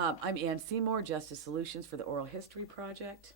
I'm Ann Seymour, Justice Solutions for the Oral History Project.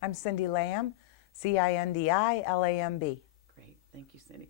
I'm Cindi Lamb, Cindi Lamb. Great. Thank you, Cindy.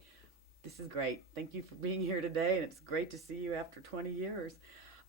This is great. Thank you for being here today, and it's great to see you after 20 years.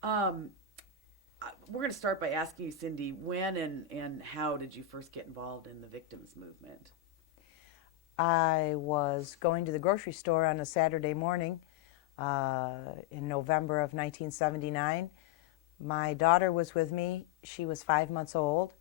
Um, we're going to start by asking you, Cindy, when and how did you first get involved in the victims movement? I was going to the grocery store on a Saturday morning in November of 1979. My daughter was with me. She was 5 months old.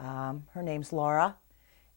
Her name's Laura.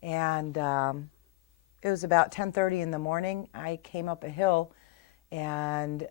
And it was about 10:30 in the morning. I came up a hill, and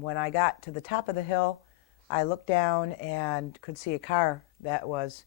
when I got to the top of the hill, I looked down and could see a car that was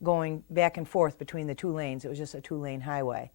going back and forth between the two lanes. It was just a two-lane highway.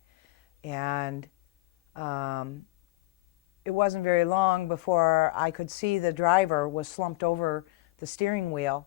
And it wasn't very long before I could see the driver was slumped over the steering wheel,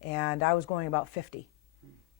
and I was going about 50.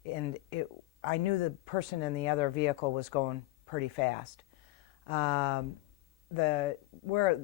And I knew the person in the other vehicle was going pretty fast. The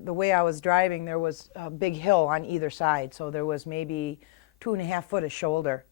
way I was driving, there was a big hill on either side, so there was maybe 2.5 foot of shoulder,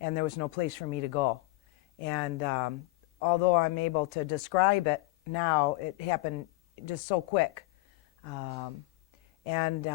and there was no place for me to go. And although I'm able to describe it now, it happened just so quick. And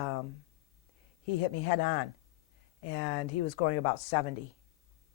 he hit me head on, and he was going about 70.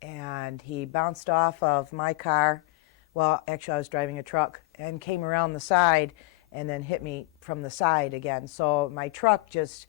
And he bounced off of my car. Well, actually, I was driving a truck, and came around the side and then hit me from the side again. So my truck just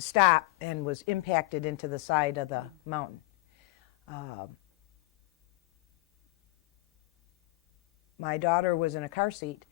stopped and was impacted into the side of the mountain. My daughter was in a car seat,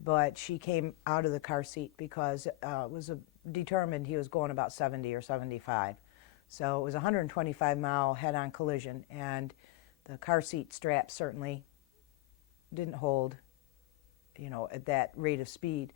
but she came out of the car seat because it was determined he was going about 70 or 75. So it was a 125-mile head-on collision, and the car seat strap certainly didn't hold, at that rate of speed.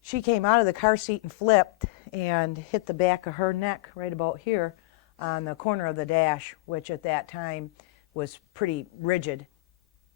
She came out of the car seat and flipped and hit the back of her neck right about here on the corner of the dash, which at that time was pretty rigid.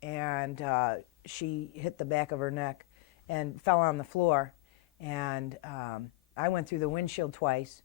And she hit the back of her neck and fell on the floor. And I went through the windshield twice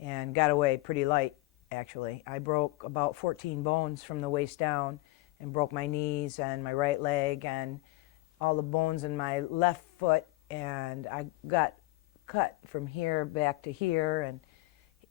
and got away pretty light, actually. I broke about 14 bones from the waist down and broke my knees and my right leg and all the bones in my left foot, and I got cut from here back to here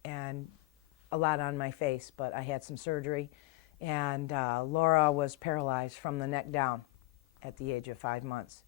and a lot on my face, but I had some surgery. And Laura was paralyzed from the neck down at the age of 5 months.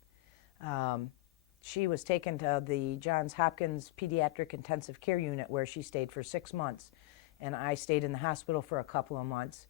She was taken to the Johns Hopkins Pediatric Intensive Care Unit, where she stayed for 6 months. And I stayed in the hospital for a couple of months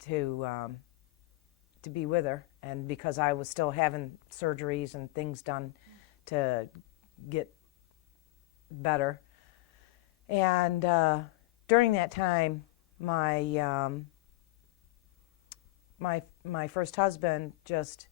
to be with her. And because I was still having surgeries and things done to get better. And during that time, my first husband just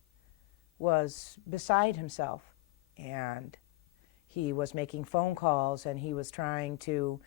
was beside himself, and he was making phone calls, and he was trying to,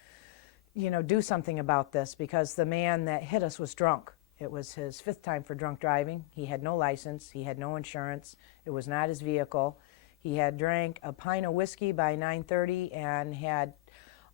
do something about this, because the man that hit us was drunk. It was his 5th time for drunk driving. He had no license. He had no insurance. It was not his vehicle. He had drank a pint of whiskey by 9:30 and had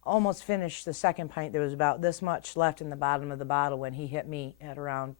almost finished the second pint. There was about this much left in the bottom of the bottle when he hit me at around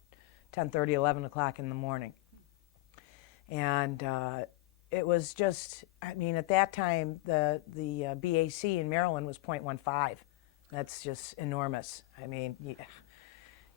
10:30, 11 o'clock in the morning. And it was just, at that time, the BAC in Maryland was 0.15. That's just enormous.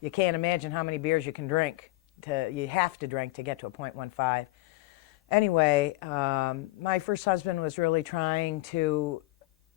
You can't imagine how many beers you can drink. You have to drink to get to a 0.15. Anyway, my first husband was really trying to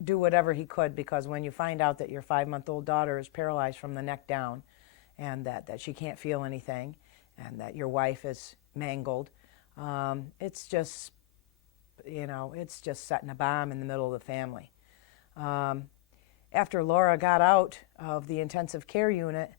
do whatever he could, because when you find out that your 5-month-old daughter is paralyzed from the neck down, and that she can't feel anything, and that your wife is mangled, it's just setting a bomb in the middle of the family. After Laura got out of the intensive care unit,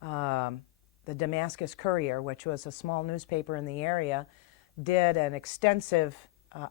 the Damascus Courier, which was a small newspaper in the area, did an extensive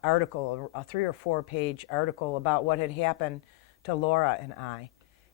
article, a 3 or 4 page article about what had happened to Laura and I.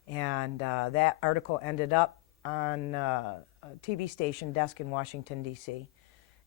And that article ended up on a TV station desk in Washington, D.C.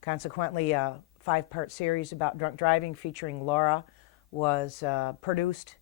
Consequently, a 5-part series about drunk driving featuring Laura was produced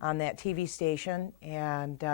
on that TV station, and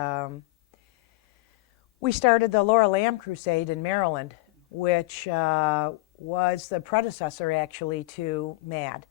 we started the Laura Lamb Crusade in Maryland, which was the predecessor actually to MAD.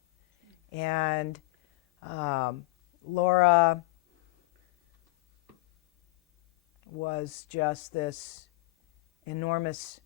And Laura was just this enormous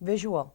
visual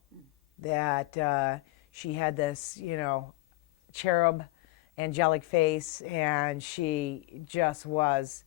that she had this, cherub angelic face, and she just was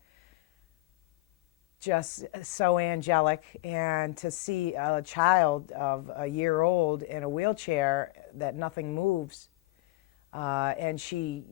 just so angelic. And to see a child of a year old in a wheelchair that nothing moves, and she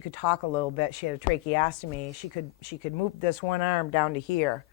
could talk a little bit. She had a tracheostomy. She could move this one arm down to here,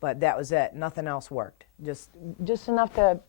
but that was it. Nothing else worked. Just enough to.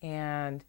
And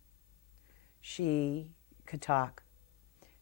she could talk.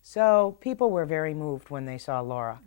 So people were very moved when they saw Laura.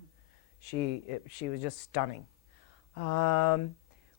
She was just stunning.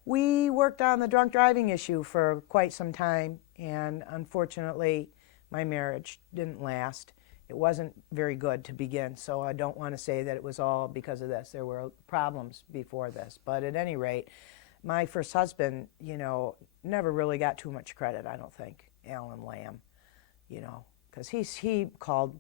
We worked on the drunk driving issue for quite some time, and unfortunately, my marriage didn't last. It wasn't very good to begin, so I don't want to say that it was all because of this. There were problems before this, but at any rate, my first husband, never really got too much credit, I don't think, Alan Lamb, because he called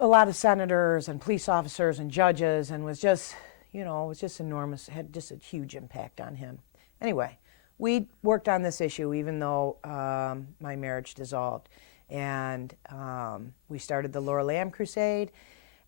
a lot of senators and police officers and judges, and was just, it was just enormous, had just a huge impact on him. Anyway, we worked on this issue even though my marriage dissolved. And we started the Laura Lamb Crusade,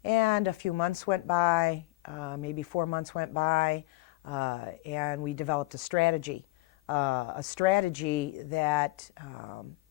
and a few months went by, maybe 4 months went by, and we developed a strategy that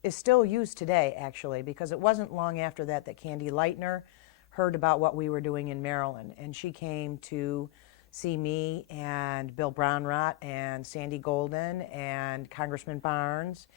is still used today, actually, because it wasn't long after that Candy Lightner heard about what we were doing in Maryland, and she came to see me and Bill Brownrott and Sandy Golden and Congressman Barnes.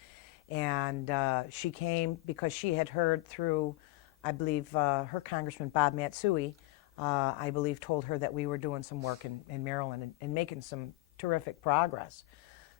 And she came because she had heard through, I believe, her Congressman Bob Matsui, I believe, told her that we were doing some work in Maryland and making some terrific progress.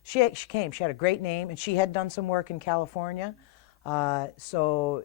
She came. She had a great name, and she had done some work in California. So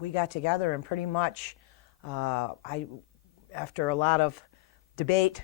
we got together, and pretty much, after a lot of debate,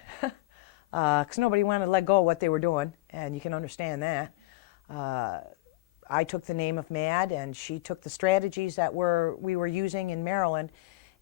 because nobody wanted to let go of what they were doing, and you can understand that, I took the name of MAD, and she took the strategies that we were using in Maryland,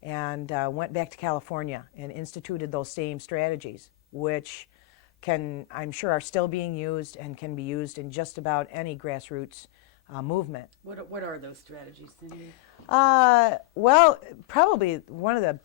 and went back to California and instituted those same strategies, which I'm sure are still being used and can be used in just about any grassroots movement. What are those strategies, Cindy? Well, probably one of the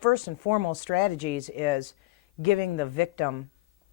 first and foremost strategies is giving the victim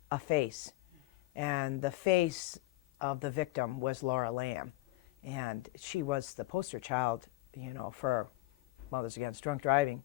a face, and the face of the victim was Laura Lamb, and she was the poster child, for Mothers Against Drunk Driving,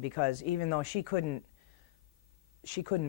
because even though she couldn't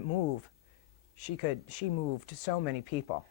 move, she moved so many people.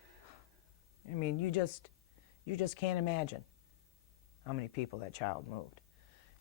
I mean, you just can't imagine how many people that child moved.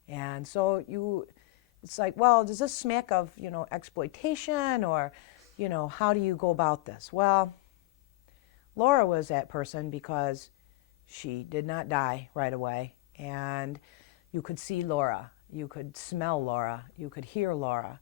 And so it's like, well, does this smack of, exploitation, or, how do you go about this? Well, Laura was that person because she did not die right away, and you could see Laura, you could smell Laura, you could hear Laura.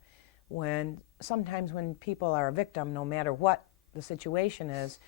Sometimes when people are a victim, no matter what the situation is,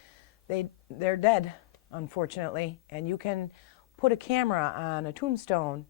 they're dead, unfortunately, and you can put a camera on a tombstone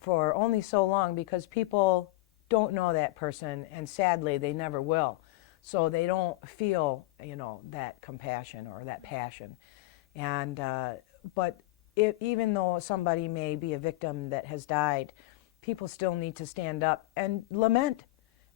for only so long because people don't know that person, and sadly they never will. So they don't feel, that compassion or that passion. And but even though somebody may be a victim that has died, people still need to stand up and lament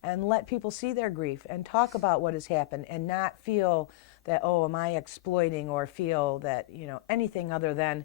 and let people see their grief and talk about what has happened, and not feel that, oh, am I exploiting, or feel that, anything other than,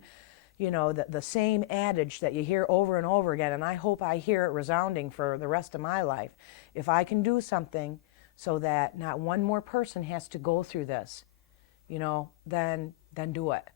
the same adage that you hear over and over again. And I hope I hear it resounding for the rest of my life. If I can do something so that not one more person has to go through this, then do it,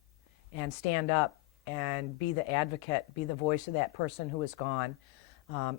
and stand up and be the advocate, be the voice of that person who is gone.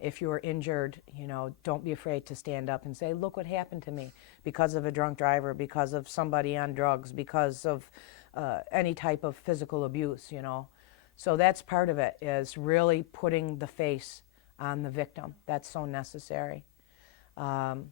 If you're injured, don't be afraid to stand up and say, look what happened to me because of a drunk driver, because of somebody on drugs, because of any type of physical abuse, So that's part of it, is really putting the face on the victim. That's so necessary. The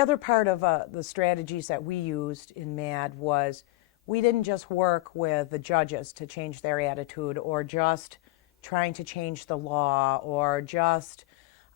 other part of the strategies that we used in MAD was we didn't just work with the judges to change their attitude or just trying to change the law or just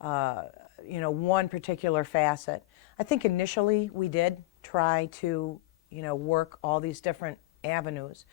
one particular facet. I think initially we did try to work all these different avenues,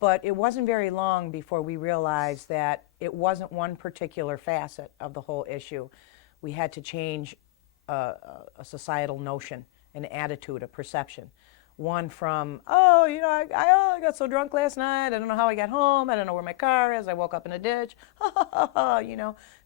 but it wasn't very long before we realized that it wasn't one particular facet of the whole issue. We had to change a societal notion, an attitude, a perception. One from, I got so drunk last night, I don't know how I got home, I don't know where my car is, I woke up in a ditch, so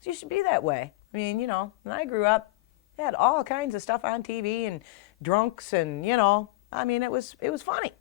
you should be that way. I mean, when I grew up, they had all kinds of stuff on TV and drunks and, it was funny.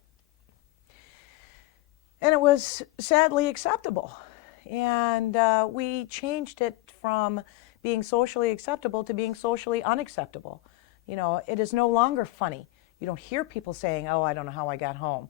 And it was sadly acceptable. And we changed it from being socially acceptable to being socially unacceptable. It is no longer funny. You don't hear people saying, oh, I don't know how I got home.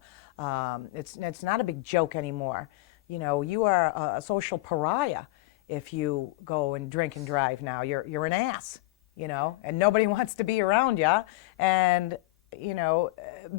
It's not a big joke anymore. You are a social pariah if you go and drink and drive now. You're an ass, and nobody wants to be around you. And,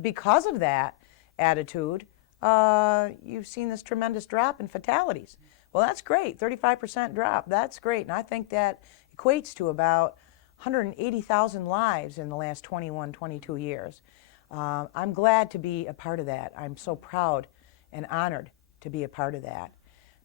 because of that attitude, you've seen this tremendous drop in fatalities. Well, that's great, 35% drop, that's great. And I think that equates to about 180,000 lives in the last 21, 22 years. I'm glad to be a part of that. I'm so proud and honored to be a part of that.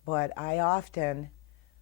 But I often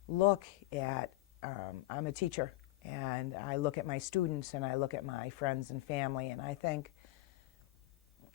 look at, I'm a teacher, and I look at my students and I look at my friends and family, and I think,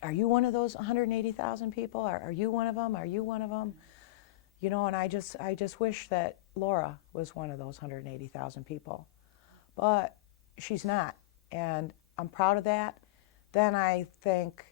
are you one of those 180,000 people? Are you one of them? Are you one of them? And I just wish that Laura was one of those 180,000 people. But she's not, and I'm proud of that. Then I think,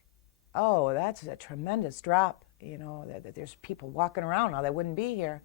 oh, that's a tremendous drop, that there's people walking around now that wouldn't be here.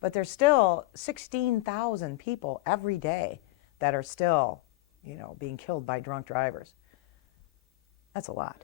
But there's still 16,000 people every day that are still, being killed by drunk drivers. That's a lot,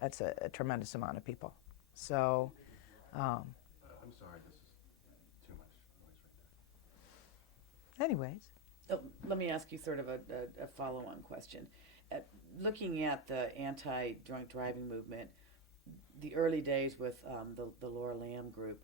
that's a tremendous amount of people. So, I'm sorry, this is too much noise right anyways. Let me ask you sort of a follow-on question. Looking at the anti-drunk driving movement, the early days with the Laura Lamb group,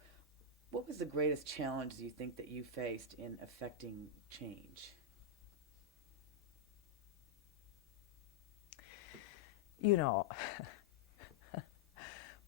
what was the greatest challenge you think that you faced in affecting change?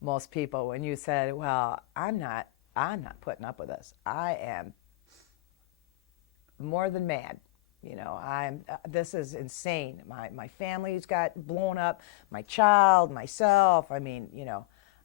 Most people, when you said, well, I'm not putting up with this. I am more than mad. This is insane. My family's got blown up, my child, myself. I'm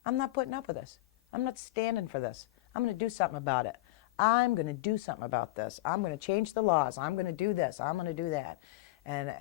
not putting up with this. I'm not standing for this. I'm going to do something about it. I'm going to do something about this. I'm going to change the laws. I'm going to do this. I'm going to do that. And,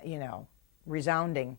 resounding,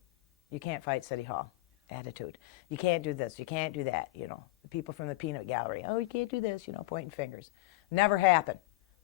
you can't fight City Hall attitude. You can't do this. You can't do that. The people from the peanut gallery. Oh, you can't do this, pointing fingers. Never happened.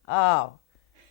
Oh,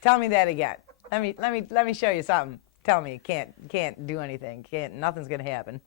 tell me that again. Let me show you something. Tell me you can't do anything. Nothing's going to happen.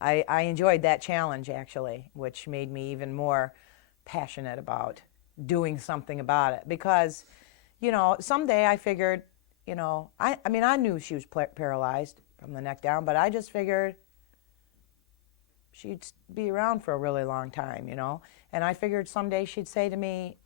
I enjoyed that challenge, actually, which made me even more passionate about doing something about it. Because, someday I figured, I knew she was paralyzed from the neck down, but I just figured she'd be around for a really long time, And I figured someday she'd say to me,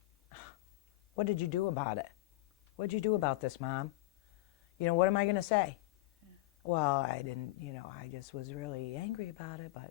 what did you do about it? What did you do about this, Mom? What am I going to say? Well, I didn't, I just was really angry about it, but,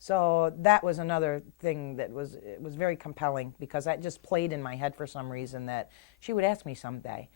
So that was another thing that was very compelling, because that just played in my head for some reason, that she would ask me someday.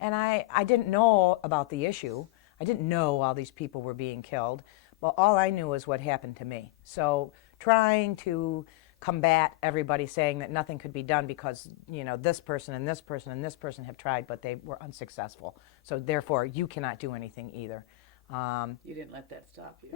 And I didn't know about the issue. I didn't know all these people were being killed, but all I knew was what happened to me. So trying to combat everybody saying that nothing could be done because, this person and this person and this person have tried, but they were unsuccessful. So therefore, you cannot do anything either. You didn't let that stop you?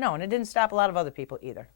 No, and it didn't stop a lot of other people either.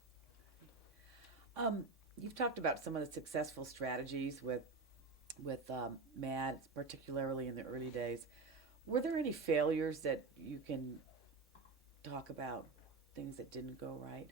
You've talked about some of the successful strategies with MAD, particularly in the early days. Were there any failures that you can talk about, things that didn't go right?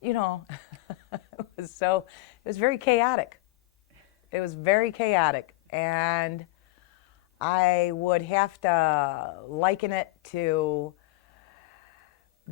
You know, it was very chaotic. It was very chaotic. And I would have to liken it to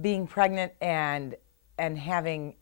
being pregnant and having,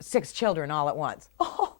6 children all at once. Oh,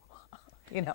you know,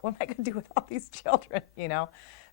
what am I going to do with all these children?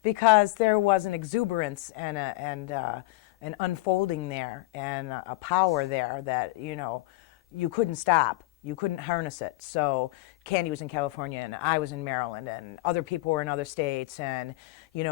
Because there was an exuberance and an unfolding there and a power there that you couldn't stop. You couldn't harness it. So Candy was in California and I was in Maryland and other people were in other states, and we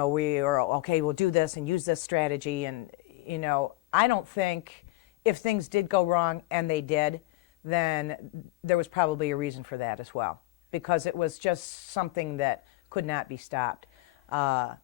were okay. We'll do this and use this strategy, and I don't think if things did go wrong, and they did, then there was probably a reason for that as well, because it was just something that could not be stopped. I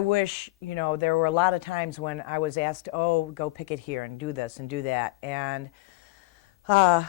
wish, there were a lot of times when I was asked, oh, go pick it here and do this and do that. And, I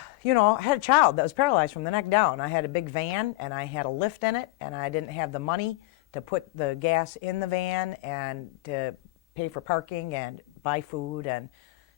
had a child that was paralyzed from the neck down. I had a big van and I had a lift in it, and I didn't have the money to put the gas in the van and to pay for parking and buy food. And,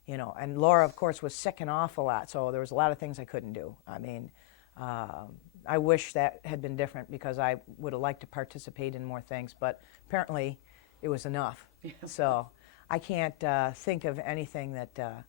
and Laura, of course, was sick an awful lot. So there was a lot of things I couldn't do. I mean, I wish that had been different, because I would have liked to participate in more things, but apparently it was enough. So I can't think of anything that,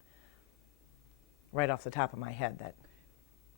right off the top of my head, that,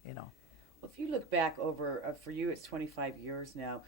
Well, if you look back over, for you, it's 25 years now,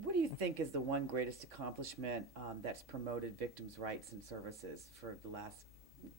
what do you think is the one greatest accomplishment that's promoted victims' rights and services for the last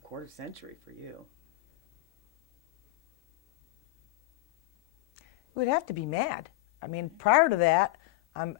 quarter century for you? It would have to be MAD. I mean, prior to that, I'm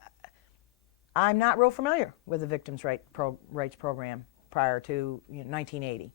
not real familiar with the Victims' Rights Program prior to 1980.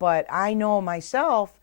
But I know myself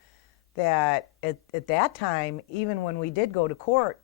that at that time, even when we did go to court,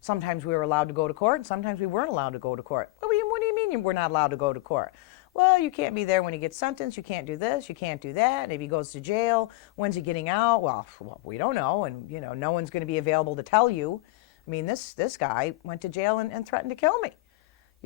sometimes we were allowed to go to court and sometimes we weren't allowed to go to court. What do you mean we're not allowed to go to court? Well, you can't be there when he gets sentenced. You can't do this. You can't do that. And if he goes to jail, when's he getting out? Well, we don't know. And, no one's going to be available to tell you. I mean, this guy went to jail and threatened to kill me.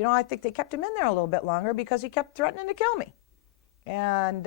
I think they kept him in there a little bit longer because he kept threatening to kill me. And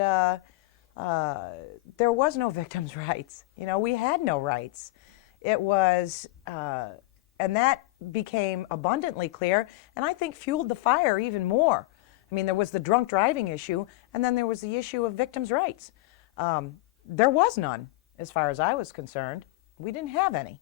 there was no victims' rights. We had no rights. It was, and that became abundantly clear, and I think fueled the fire even more. I mean, there was the drunk driving issue, and then there was the issue of victims' rights. There was none, as far as I was concerned. We didn't have any.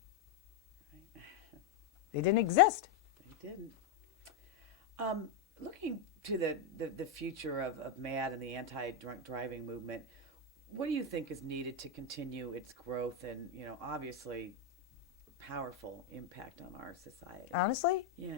They didn't exist. They didn't. Looking to the future of MAD and the anti-drunk driving movement, what do you think is needed to continue its growth and, obviously powerful impact on our society? Honestly? Yeah.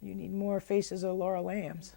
You need more faces of Laura Lambs.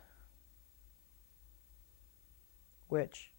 Which,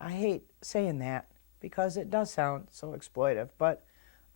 I hate saying that because it does sound so exploitive, but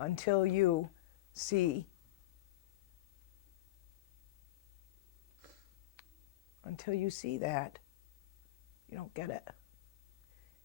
until you see that, you don't get it.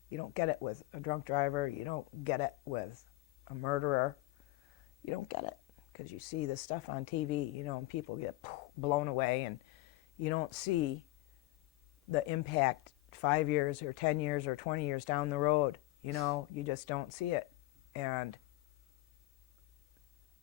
You don't get it with a drunk driver. You don't get it with a murderer. You don't get it because you see this stuff on TV, and people get blown away, and you don't see the impact 5 years or 10 years or 20 years down the road. You just don't see it. And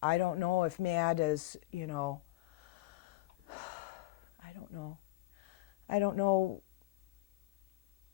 I don't know if MAD is, I don't know. I don't know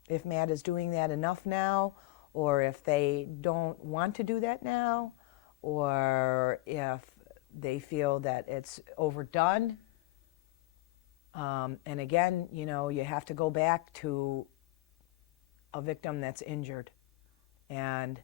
if MAD is doing that enough now, or if they don't want to do that now, or if they feel that it's overdone. And again, you have to go back to a victim that's injured. And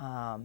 I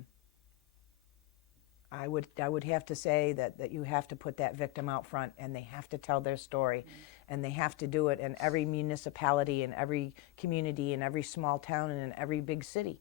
would have to say that you have to put that victim out front, and they have to tell their story. And they have to do it in every municipality, in every community, in every small town, and in every big city.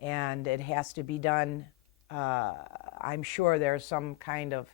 And it has to be done. I'm sure there's some kind of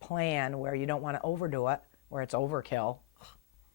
plan where you don't want to overdo it, where it's overkill,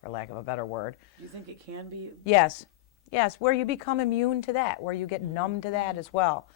for lack of a better word. Do you think it can be? Yes, yes, where you become immune to that, where you get numb to that as well.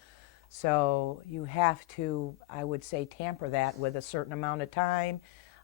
So you have to, I would say, tamper that with a certain amount of time.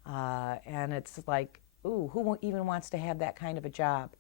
And it's like, ooh, who even wants to have that kind of a job?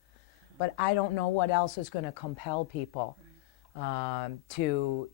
But I don't know what else is going to compel people to,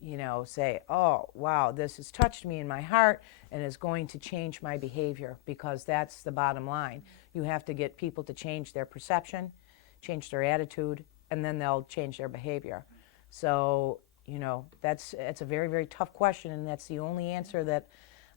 say, oh, wow, this has touched me in my heart and is going to change my behavior, because that's the bottom line. You have to get people to change their perception, change their attitude, and then they'll change their behavior. So, it's a very, very tough question, and that's the only answer that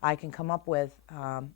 I can come up with.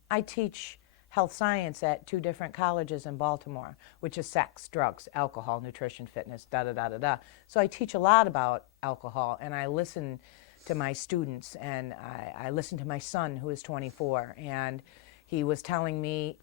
I teach health science at 2 different colleges in Baltimore, which is sex, drugs, alcohol, nutrition, fitness, da-da-da-da-da. So I teach a lot about alcohol, and I listen to my students, and I listen to my son, who is 24, and he was telling me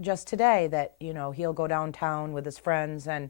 just today that, he'll go downtown with his friends, and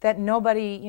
that nobody,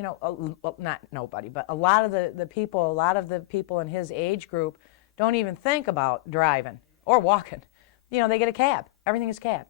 not nobody, but a lot of the people in his age group don't even think about driving or walking. They get a cab. Everything is cab.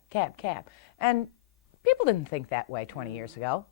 And people didn't think that way 20 years ago,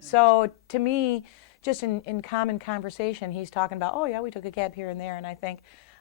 So to me, just in common conversation, he's talking about, oh, yeah, we took a cab here and there. And I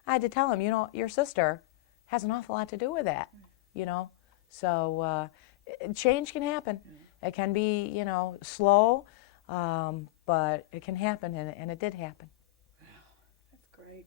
had to tell him, your sister has an awful lot to do with that, So change can happen. It can be, slow, but it can happen, and it did happen. That's great.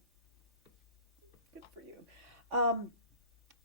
Good for you.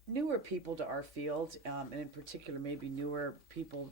Newer people to our field, and in particular maybe newer people,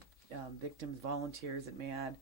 victims, volunteers at MAD,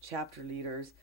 chapter leaders,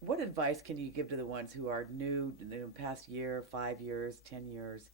what advice can you give to the ones who are new in the past year, 5 years, 10 years,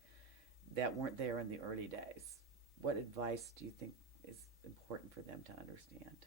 that weren't there in the early days? What advice do you think is important for them to understand?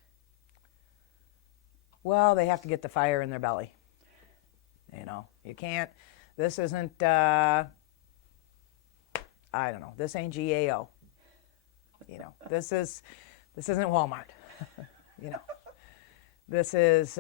Well, they have to get the fire in their belly. You can't, this isn't, this ain't GAO. This isn't Walmart. This is,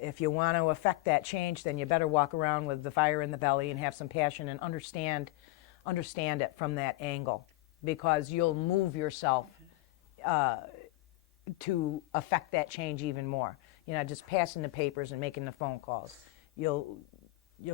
if you want to affect that change, then you better walk around with the fire in the belly and have some passion and understand it from that angle, because you'll move yourself to affect that change even more. Just passing the papers and making the phone calls. You'll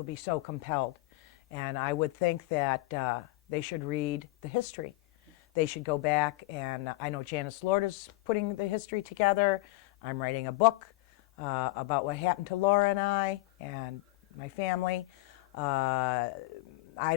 be so compelled. And I would think that they should read the history. They should go back, and I know Janice Lorda's putting the history together. I'm writing a book about what happened to Laura and I and my family. I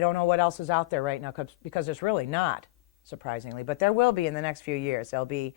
don't know what else is out there right now, because there's really not, surprisingly. But there will be in the next few years. There'll be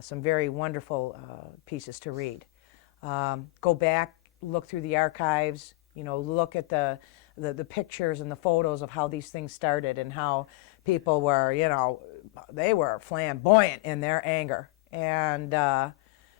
some very wonderful pieces to read. Go back, look through the archives, look at the pictures and the photos of how these things started and how people were, they were flamboyant in their anger. And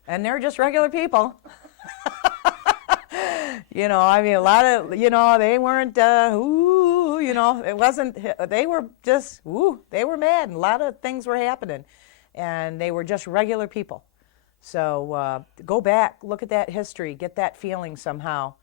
they're just regular people. A lot of, they weren't, it wasn't, they were just, they were mad, and a lot of things were happening. And they were just regular people. So go back, look at that history, get that feeling somehow.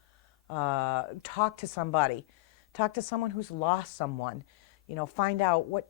Talk to somebody. Talk to someone who's lost someone. Find out what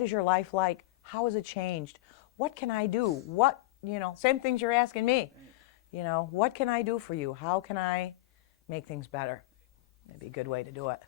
is your life like? How has it changed? What can I do? Same things you're asking me. What can I do for you? How can I make things better? Maybe a good way to do it.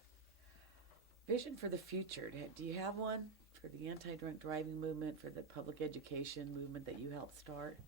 Vision for the future. Do you have one for the anti-drunk driving movement, for the public education movement that you helped start?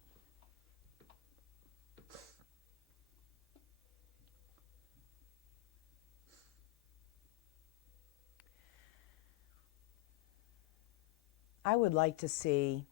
I would like to see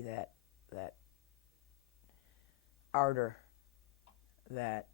that ardor, that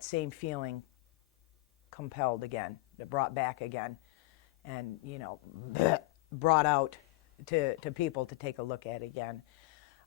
same feeling compelled again, brought back again, and brought out to people to take a look at again.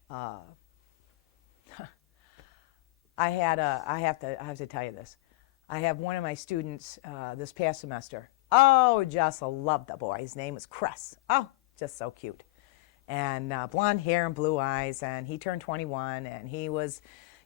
I have to tell you this. I have one of my students this past semester. Oh, just love the boy. His name is Chris. Oh, just so cute. And blonde hair and blue eyes. And he turned 21, and he was,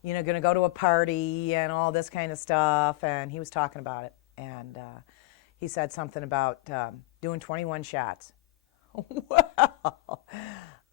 going to go to a party and all this kind of stuff. And he was talking about it. And he said something about doing 21 shots. Well,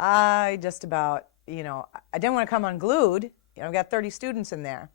I just about, I didn't want to come unglued. I've got 30 students in there.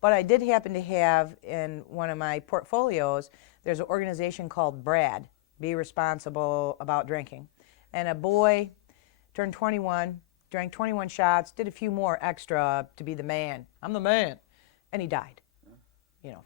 But I did happen to have in one of my portfolios, there's an organization called BRAD, Be Responsible About Drinking. And a boy turned 21, drank 21 shots, did a few more extra to be the man. I'm the man. And he died,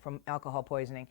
from alcohol poisoning.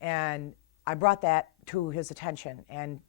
And I brought that to his attention. And,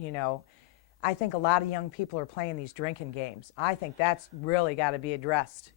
I think a lot of young people are playing these drinking games. I think that's really got to be addressed,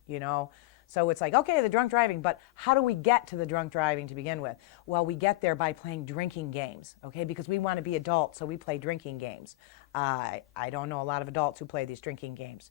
So it's like, okay, the drunk driving, but how do we get to the drunk driving to begin with? Well, we get there by playing drinking games, okay, because we want to be adults, so we play drinking games. I don't know a lot of adults who play these drinking games.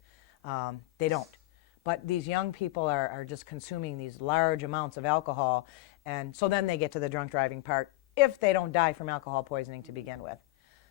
They don't. But these young people are just consuming these large amounts of alcohol, and so then they get to the drunk driving part if they don't die from alcohol poisoning to begin with.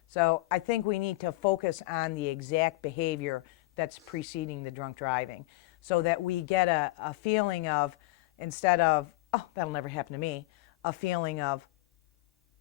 So I think we need to focus on the exact behavior that's preceding the drunk driving so that we get a feeling of, instead of, oh, that'll never happen to me, a feeling of,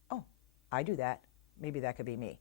oh, I do that. Maybe that could be me.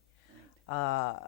The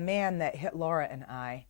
man that hit Laura and I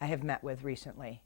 have met with recently.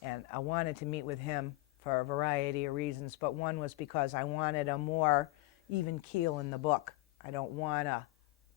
And I wanted to meet with him for a variety of reasons, but one was because I wanted a more even keel in the book. I don't want a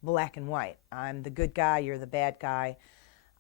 black and white. I'm the good guy, you're the bad guy.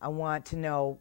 I want to know,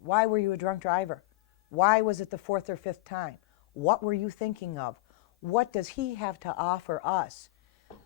why were you a drunk driver? Why was it the fourth or fifth time? What were you thinking of? What does he have to offer us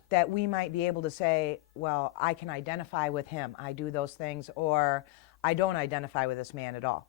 that we might be able to say, well, I can identify with him. I do those things, or I don't identify with this man at all.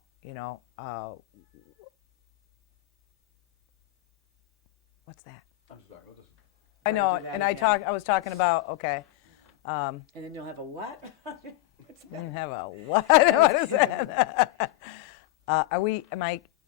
What's that? I'm sorry. We'll just... I know, do that and again. I was talking about, okay. And then you'll have a what? Have a what? What is that?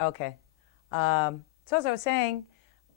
Okay. So as I was saying,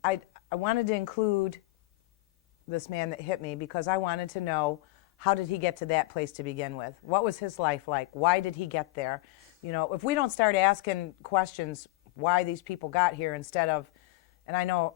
I wanted to include this man that hit me because I wanted to know, how did he get to that place to begin with? What was his life like? Why did he get there? If we don't start asking questions why these people got here instead of, and I know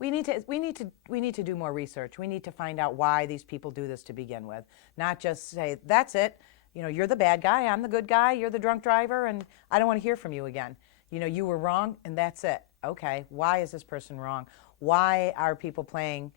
we need to do more research. We need to find out why these people do this to begin with, not just say, that's it. You're the bad guy, I'm the good guy, you're the drunk driver, and I don't want to hear from you again. You were wrong, and that's it. Okay, why is this person wrong? Why are people playing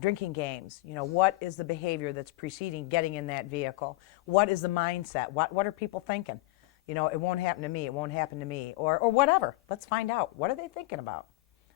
drinking games? What is the behavior that's preceding getting in that vehicle? What is the mindset? What are people thinking? It won't happen to me, it won't happen to me, or whatever. Let's find out. What are they thinking about?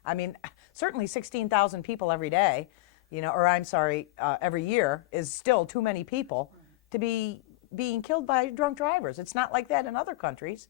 I mean, certainly 16,000 people every day, every year is still too many people to be being killed by drunk drivers. It's not like that in other countries.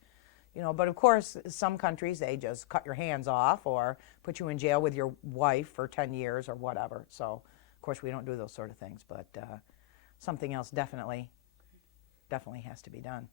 But of course, some countries, they just cut your hands off or put you in jail with your wife for 10 years or whatever. So, of course, we don't do those sort of things. But something else definitely has to be done.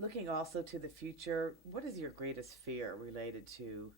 Looking also to the future, what is your greatest fear related to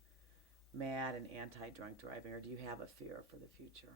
MAD and anti-drunk driving, or do you have a fear for the future?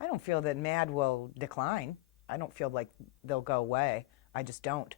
I don't feel that MAD will decline. I don't feel like they'll go away. I just don't.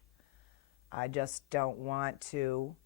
I just don't want to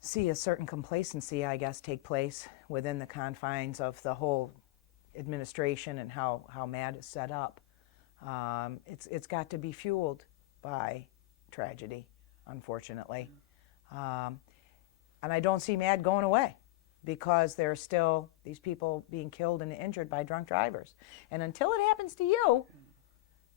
see a certain complacency, I guess, take place within the confines of the whole administration and how MAD is set up. It's got to be fueled by tragedy, unfortunately. And I don't see MAD going away because there are still these people being killed and injured by drunk drivers. And until it happens to you,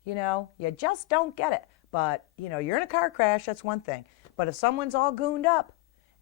you just don't get it. But, you're in a car crash, that's one thing. But if someone's all gooned up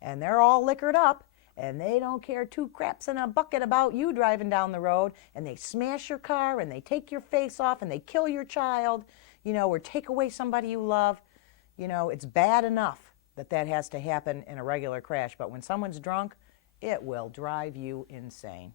and they're all liquored up and they don't care two craps in a bucket about you driving down the road, and they smash your car and they take your face off and they kill your child, or take away somebody you love, it's bad enough that has to happen in a regular crash. But when someone's drunk, it will drive you insane.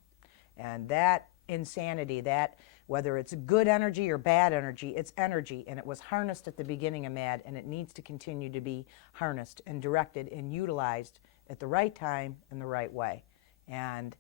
And that insanity, that whether it's good energy or bad energy, it's energy, and it was harnessed at the beginning of MAD, and it needs to continue to be harnessed and directed and utilized at the right time in the right way. And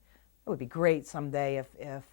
it would be great someday if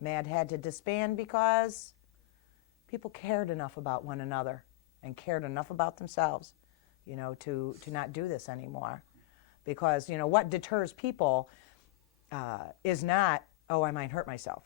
MAD had to disband because people cared enough about one another and cared enough about themselves, to not do this anymore. because, what deters people is not, oh, I might hurt myself.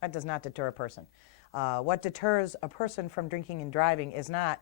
That does not deter a person. What deters a person from drinking and driving is not,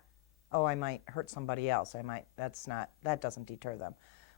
oh, I might hurt somebody else. That doesn't deter them.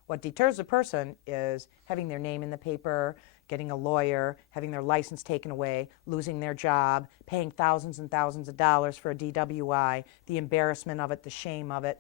What deters a person is having their name in the paper, getting a lawyer, having their license taken away, losing their job, paying thousands and thousands of dollars for a DWI, the embarrassment of it, the shame of it,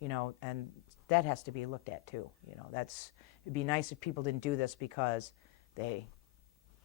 and that has to be looked at too. It'd be nice if people didn't do this because they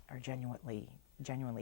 are genuinely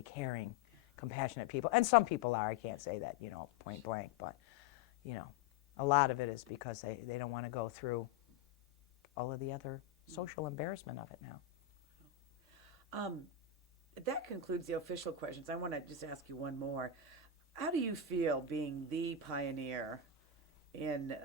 caring, compassionate people. And some people are, I can't say that, point blank, but, a lot of it is because they don't want to go through all of the other social embarrassment of it now. That concludes the official questions. I want to just ask you one more. How do you feel being the pioneer in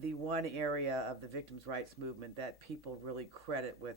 the one area of the victims' rights movement that people really credit with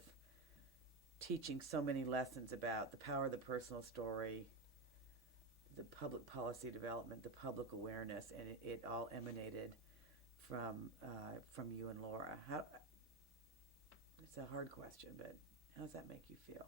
teaching so many lessons about the power of the personal story, the public policy development, the public awareness, and it all emanated from you and Laura? It's a hard question, but how does that make you feel?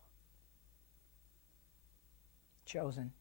Chosen.